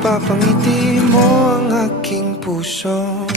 napapangiti mo ang aking puso.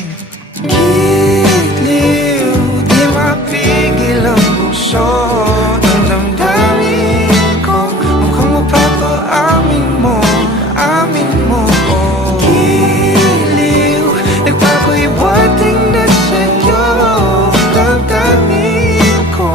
Giliw, di mapigil ang puso ng damdamin ko. Mukhang mapapaamin mo, amin mo. Giliw, nagpapahiwating na sa'yo damdamin ko.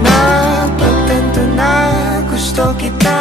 Napagtanto na gusto kita.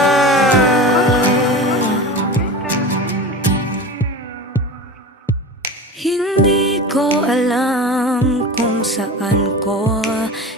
Hindi ko alam kung saan ko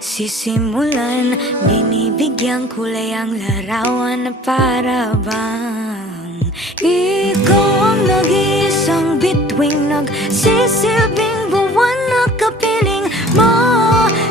sisimulan. Binibigyang kulay ang larawan na para bang ikaw ang nag-iisang bituing, nagsisilbing buwan na kapiling mo.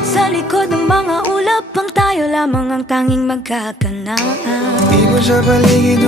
Sa likod ng mga ulap ang tayo lamang ang tanging magkakanaan. Ibon sa paligid